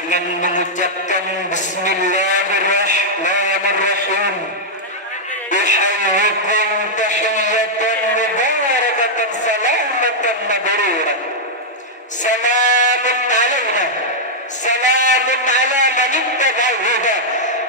dengan mengucapkan Bismillahirrahmanirrahim. Uhayyikum tahiyatan mubarakatan salamatan mabrurah. Salamun alaina, salamun ala man ittaba'al huda.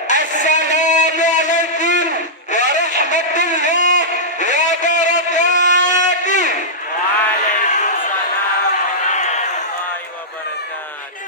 Assalamu alaikum warahmatullahi wabarakatuh. Waalaikumsalam warahmatullahi wabarakatuh.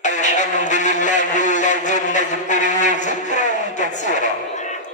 Alhamdulillahilladzi nadhkuruhu dzikran katsiran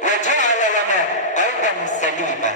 wa ja'ala lana qalban salima.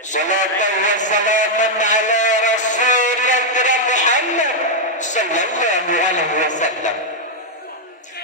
Salatan wa salaman ala Rasulil Karim Muhammad sallallahu alaihi wasallam.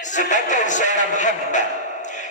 Sebagai seorang hamba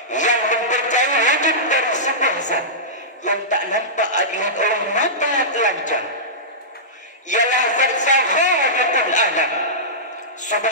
yang mempercayai wujud dari sebuah zat yang tak nampak dilihat oleh mata telanjang, ialah zat Khaliqul Alam. Sudah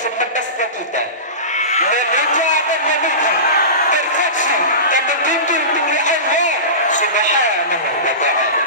sepantasnya kita memuja dan memuji, bersaksi dan menjunjung tinggi Allah Subhanahu wa ta'ala,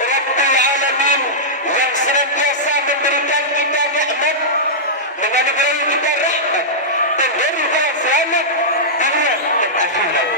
Rabbul Alamin, yang senantiasa memberikan kita nikmat, menganugerahi kita rahmat, memberi kita selamat dunia dan akhirat,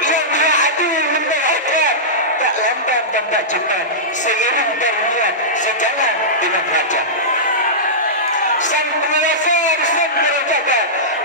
yang Maha Adil memperhatikan, tak lamban dan tak cepat, seiring dan niat sejalan dengan raja. Sang penguasa Sang Merajaka,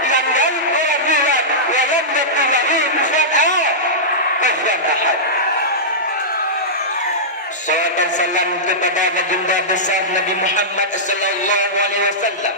lam yalid walam yulad walam yakul lahu kufuwan ahad. Salawat dan salam kepada baginda besar Nabi Muhammad sallallahu alaihi wasallam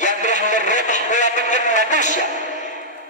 yang telah merubah pola pikir manusia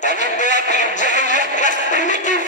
dari pola pikir jahiliyah kelas primitif,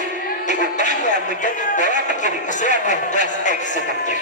diubahnya menjadi pola pikir Islam kelas eksekutif.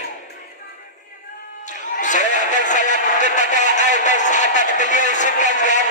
Salawat dan salam kepada dan sahabat beliau sekalian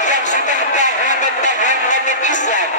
yang sudah bahu-membahu dengan Islam,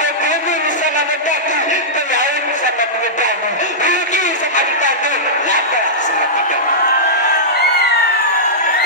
ke bumi sama mendaki, ke laut sama menyeberangi, rugi sama ditandu, lada sama diganti.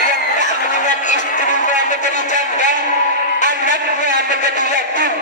Yang tak mengingat istrinya menjadi janda, anaknya menjadi yatim,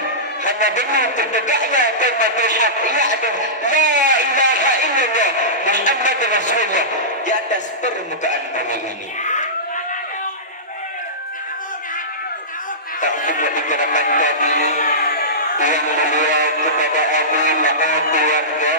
hanya demi tertegaknya kalimat hak, yaitu la ilaha illallah Muhammad Rasulullah di atas permukaan bumi ini. Takdirnya dikeraman kami yang mulia kepada Abu Maha keluarga.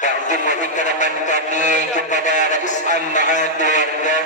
Takdirnya dikeraman kami kepada Rais Maha keluarga.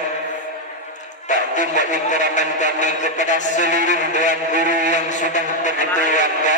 Takdirnya dikeraman kami kepada seluruh dewan guru yang sudah berkeluarga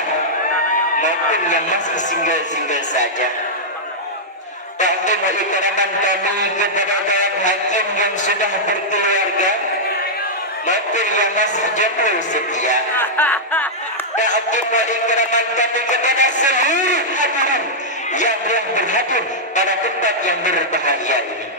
maupun yang masih single-single saja. Takdirnya dikeraman kami kepada dewan hakim yang sudah berkeluarga maupun yang masih jomblo setia. Ta'zim wa ikraman kami kepada seluruh hadirin yang telah berhadir pada tempat yang berbahagia ini.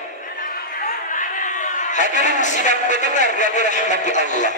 Hadirin sidang pendengar yang dirahmati Allah,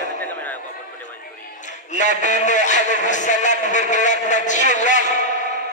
Nabi Nuh alaihi salam bergelar Najiyullah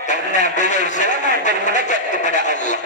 karena beliau selalu bermunajat kepada Allah.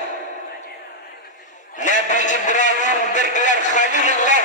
Nabi Ibrahim bergelar Khalilullah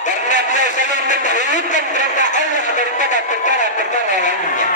karena beliau selalu mendahulukan perintah Allah daripada perkara-perkara lainnya.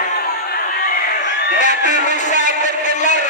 Nabi Musa bergelar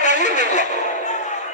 Kalimullah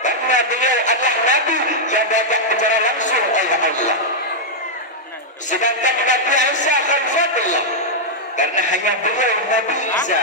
karena beliau adalah Nabi yang diajak bicara langsung oleh Allah. Sedangkan Nabi Isa Khalfatullah karena hanya beliau Nabi Isa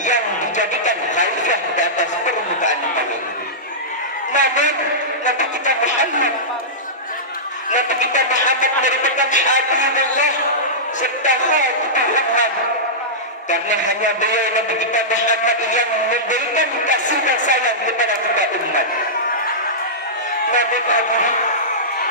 yang dijadikan khalifah di atas permukaan bumi ini. Namun Nabi kita Muhammad merupakan Habibullah serta Khatibul Ummah karena hanya beliau Nabi kita Muhammad yang memberikan kasih dan sayang kepada kita umat. Namun hadirin,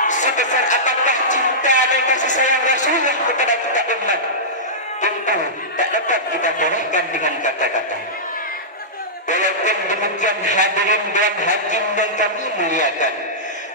sebesar apakah cinta dan kasih sayang Rasulullah kepada kita umat, tentu tak dapat kita torehkan dengan kata-kata. Walaupun demikian hadirin dan hakim yang kami muliakan,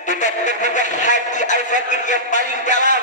kita tergugah hati al-fakir yang paling dalam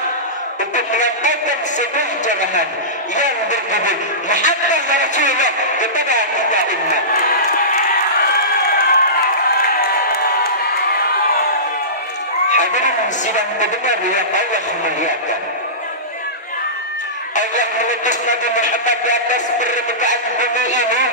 untuk menyampaikan sebuah jarahan yang berjudul Mahabbah Rasulullah kepada kita umat. Hadirin sidang pendengar yang Allah muliakan, Allah mengutus Nabi Muhammad di atas permukaan bumi ini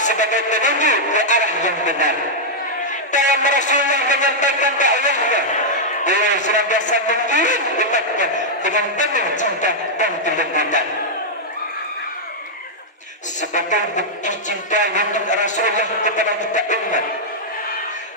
sebagai penunjuk ke arah yang benar. dalam Rasulullah menyampaikan dakwahnya, beliau senantiasa mengirim umatnya dengan penuh cinta dan kelembutan. Sebagai bukti cinta untuk Rasulullah kepada kita umat,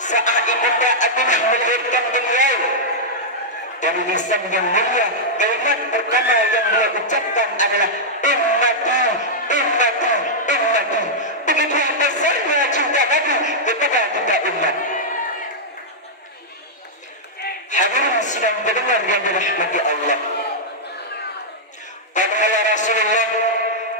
saat ibunda Aminah melahirkan beliau, dari lisan yang mulia, kalimat pertama yang beliau ucapkan adalah ummati, ummati, ummati. Begitulah besarnya cinta Nabi kepada kita umat. Hadirin sidang pendengar yang dirahmati Allah, padahal Rasulullah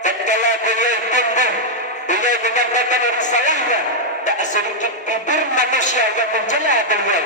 tatkala beliau tumbuh, beliau menyampaikan risalahnya, tak sedikit bibir manusia yang mencela beliau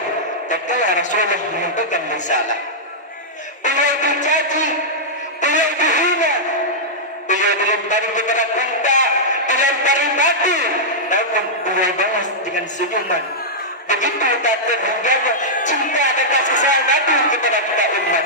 tatkala Rasulullah menyampaikan risalah. Beliau dicaci, beliau dihina, beliau dilempari kepada unta, dilempari batu, namun beliau balas dengan senyuman. Begitu tak terhingganya cinta dan kasih sayang Nabi kepada kita umat.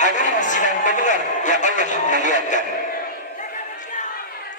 Hadirin sidang pendengar yang Allah muliakan,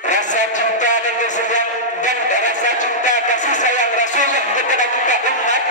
rasa cinta dan kasih sayang dan rasa cinta kasih sayang Rasulullah kepada kita umat,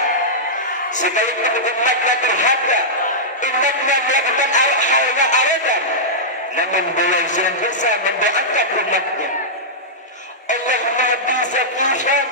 sekalipun umatnya terhadap, umatnya melakukan hal yang arogan, namun beliau senantiasa mendoakan umatnya. Allahumma hadi zakifan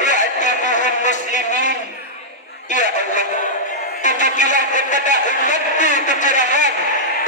wa'atibuhum muslimin. Ya Allah, tunjukilah kepada umatku kecerahan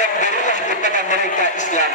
dan berilah kepada mereka Islam.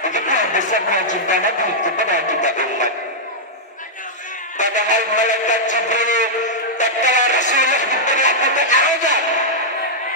Begitulah besarnya cinta Nabi kepada kita umat. Padahal malaikat Jibril tatkala Rasulullah diperlakukan arogan,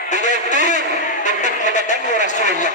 beliau turun untuk mendatangi Rasulullah.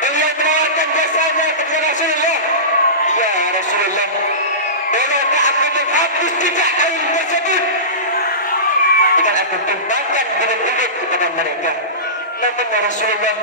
Beliau menawarkan jasanya kepada Rasulullah. Ya Rasulullah, bolehkah aku menghapus jejak kaum tersebut dengan aku tumpahkan gunung Uhud kepada mereka? Namun Rasulullah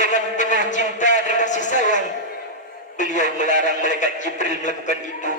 dengan penuh cinta dan kasih sayang, beliau melarang malaikat Jibril melakukan itu.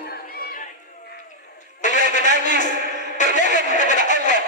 Beliau menangis, bermohon kepada Allah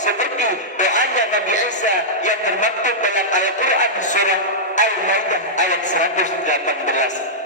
seperti doanya Nabi Isa yang termaktub dalam Al-Quran surah Al-Maidah ayat 118.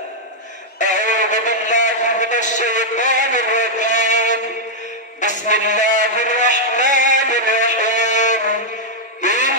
A'udzu billahi minasy syaithanir rajim. Bismillahirrahmanirrahim. In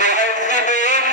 tu'adzibhum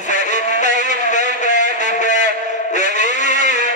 fa innahum ibaduka wa in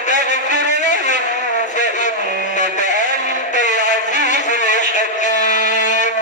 taghfir lahum fa innaka antal azizul hakim.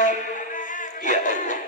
Ya Allah,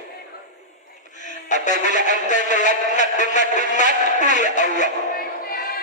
apabila Engkau melaknat umat-umatku ya Allah,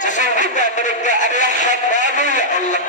sesungguhnya mereka adalah hamba-Mu ya Allah.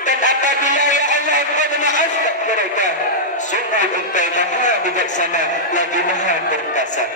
Dan apabila ya Allah Engkau memaafkan mereka, sungguh Engkau maha bijaksana lagi maha perkasa.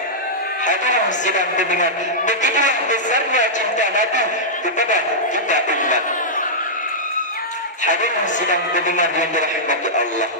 Hadirin sidang pendengar, begitulah besarnya cinta Nabi kepada kita umat. Hadirin sidang pendengar yang dirahmati Allah,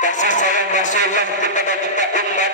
kasih sayang Rasulullah kepada kita umat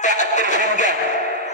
tak terhingga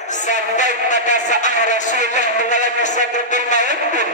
sampai pada saat Rasulullah mengalami sakaratul maut pun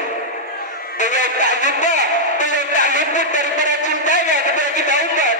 beliau tak lupa, beliau tak luput daripada cintanya kepada kita umat.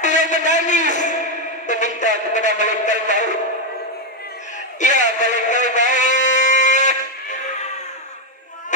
Beliau menangis meminta kepada malaikat maut, ya malaikat maut,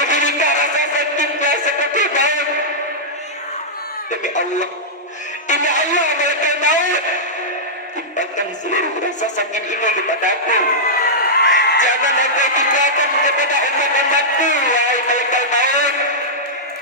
beginikah rasa sakitnya seperti maut? Demi Allah malaikat maut, timpakan seluruh rasa sakit ini kepada aku. Jangan engkau tinggalkan kepada umat-umatku, wahai malaikat maut.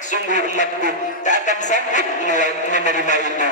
Sungguh umatku tak akan sanggup menerima itu.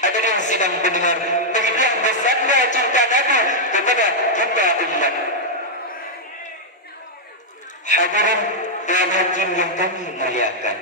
Hadirin sidang pendengar, begitulah besarnya cinta Nabi kepada kita umat. Hadirin dan hakim yang kami muliakan,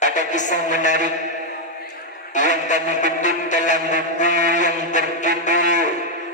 ada kisah menarik yang kami kutip dalam buku yang berjudul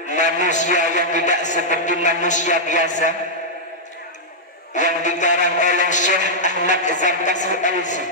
Manusia yang Tidak Seperti Manusia Biasa, yang dikarang oleh Syekh Ahmad Zarkasi Al-Si,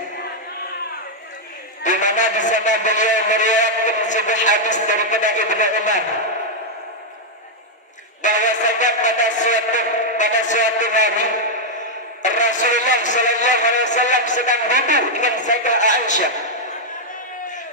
di mana di sana beliau meriwayatkan sebuah hadis daripada Ibnu Umar bahwasanya pada suatu hari Rasulullah sallallahu alaihi wasallam sedang duduk dengan Sayyidah Aisyah.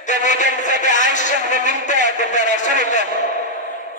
Kemudian Sayyidah Aisyah meminta kepada Rasulullah,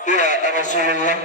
ya Rasulullah,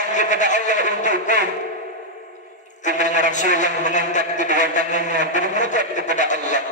beribadah kepada Allah untukku. Kemudian Rasulullah mengangkat kedua tangannya bermunajat kepada Allah.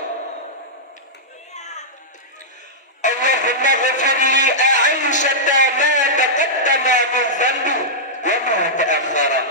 Allahumma ghfir li a'ishata ma taqaddama min dhanbi wa ma ta'akhkhara,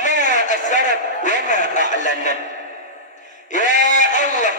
ma asrat wa ma a'lanat. Ya Allah,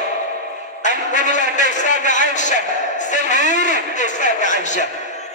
ampunilah dosa Aisyah, seluruh dosa Aisyah,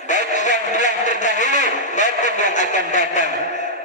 baik yang telah terdahulu maupun yang akan datang,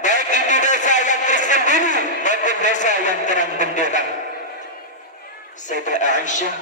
baik itu dosa yang tersembunyi maupun dosa yang terang benderang. Sayyidah Aisyah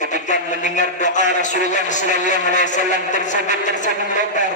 ketika mendengar doa Rasulullah sallallahu alaihi wasallam tersebut tersenyum lebar,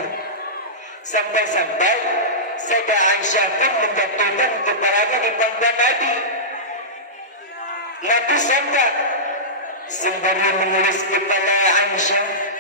sampai-sampai Sayyidah Aisyah pun menjatuhkan kepalanya di pangkuan Nabi. Nabi sontak sembari mengelus kepala Aisyah.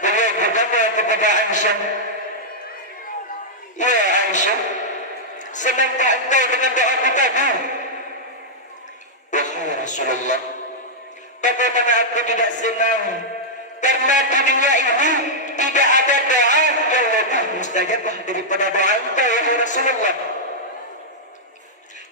Beliau berkata kepada Aisyah, "Ya Aisyah, senangkah engkau dengan doaku tadi?" "Wahai Rasulullah, bagaimana aku tidak senang? Karena di dunia ini tidak ada doa yang lebih mustajabah daripada doa engkau, wahai Rasulullah."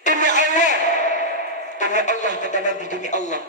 Demi Allah, kata Nabi, demi Allah,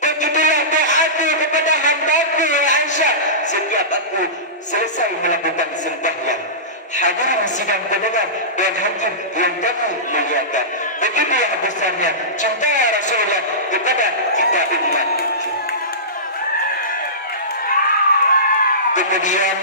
begitulah doaku kepada hamba-Ku, ya Aisyah, setiap aku selesai melakukan sembahyang. Hadirin sidang pendengar dan hakim yang kami muliakan, begitulah besarnya cinta Rasulullah kepada kita umat. Kemudian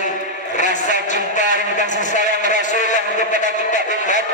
rasa cinta dan kasih sayang Rasulullah kepada kita umat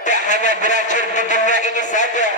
tak hanya berakhir di dunia ini saja,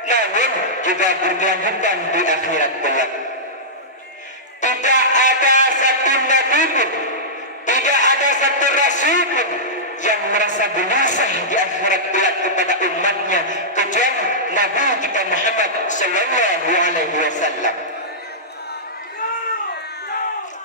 namun juga berkelanjutan di akhirat kelak. Tidak ada satu nabi pun, tidak ada satu rasul pun yang merasa gelisah di akhirat kelak kepada umatnya kecuali Nabi kita Muhammad sallallahu alaihi wasallam.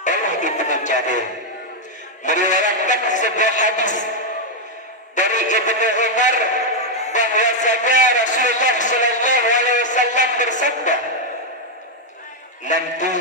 Oleh Ibnu Jarir meriwayatkan sebuah hadis dari Ibnu Umar bahwasanya Rasulullah sallallahu alaihi wasallam bersabda, nanti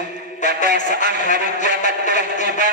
pada saat hari kiamat telah tiba,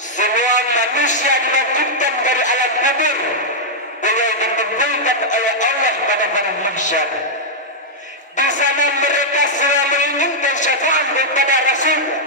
semua manusia dibangkitkan dari alam kubur, beliau dikumpulkan oleh Allah pada padang mahsyar. Di sana mereka semua menginginkan syafaat daripada Rasulullah.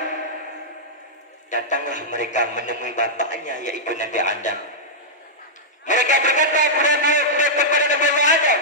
Datanglah mereka menemui bapaknya, yaitu Nabi Adam. Mereka berkata kepada Nabi Allah Adam,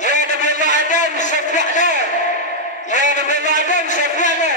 "Ya Nabi Allah Adam, syafi'na. Ya Nabi Allah Adam, syafi'na."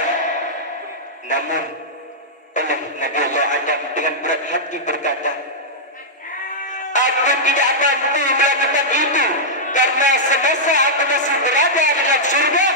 Namun oleh Nabi Allah Adam dengan berat hati berkata, "Aku tidak mampu melakukan itu karena semasa aku masih berada dalam surga,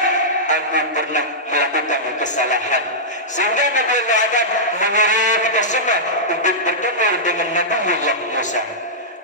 aku pernah melakukan kesalahan." Sehingga Nabi Allah Adam menyuruh kita semua untuk bertemu dengan Nabi Allah Musa.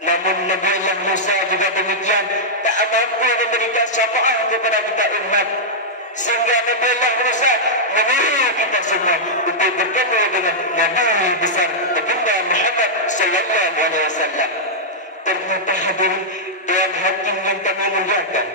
Namun Nabi Allah Musa juga demikian tak mampu memberikan syafaat kepada kita umat. Sehingga Nabi Allah Musa menyuruh kita semua untuk bertemu dengan Nabi besar baginda Muhammad sallallahu alaihi wasallam. Ternyata hadirin dan hakim yang kami muliakan,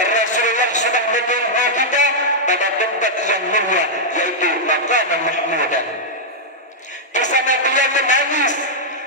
Rasulullah sudah menunggu kita pada tempat yang mulia, yaitu Maqam Mahmudan. Di sana beliau menangis,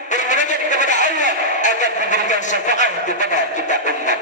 bermunajat kepada Allah agar diberikan syafaat kepada kita umat.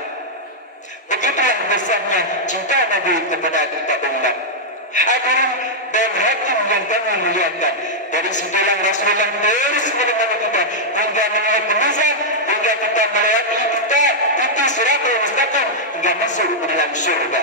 Begitulah besarnya cinta Nabi kepada kita umat. Hadirin dan hakim yang kami muliakan, dari situlah Rasulullah terus menemani kita hingga menuju pemizan, hingga kita melewati kita itu siratul mustaqim hingga masuk ke dalam syurga.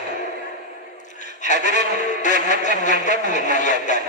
Hadirin dan hakim yang kami muliakan,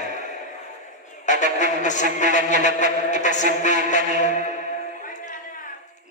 adapun kesimpulan yang dapat kita simpulkan,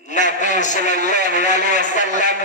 Nabi sallallahu alaihi wasallam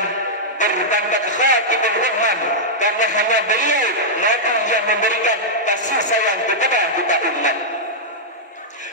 berpangkat khatibul ummah karena hanya beliau Nabi yang memberikan kasih sayang kepada kita umat.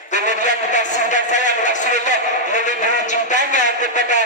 Kemudian kasih dan sayang Rasulullah melebihi cintanya kepada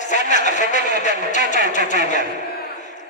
sanak famili dan cucu-cucunya.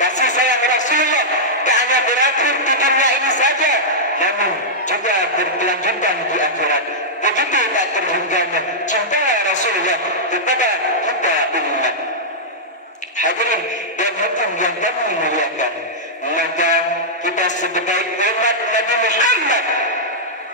Kasih sayang Rasulullah tak hanya berakhir di dunia ini saja, namun juga berkelanjutan di akhirat. Begitu tak terhingganya cinta Rasulullah kepada kita umat. Hadirin dan hakim yang kami muliakan, maka kita sebagai umat Nabi Muhammad,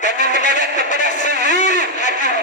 kami mengajak kepada seluruh hakim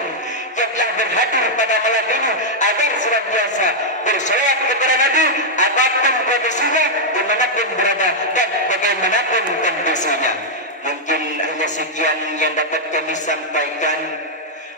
yang telah berhadir hadir pada malam ini agar senantiasa bersolawat kepada Nabi apapun profesinya, dimanapun berada dan bagaimanapun kondisinya. Mungkin hanya sekian yang dapat kami sampaikan.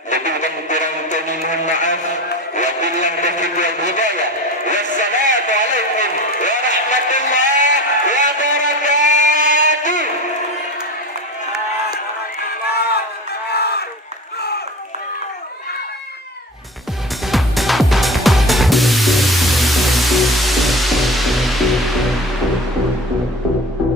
Lebih dan kurang kami mohon maaf. Wabillahi taufiq wal hidayah.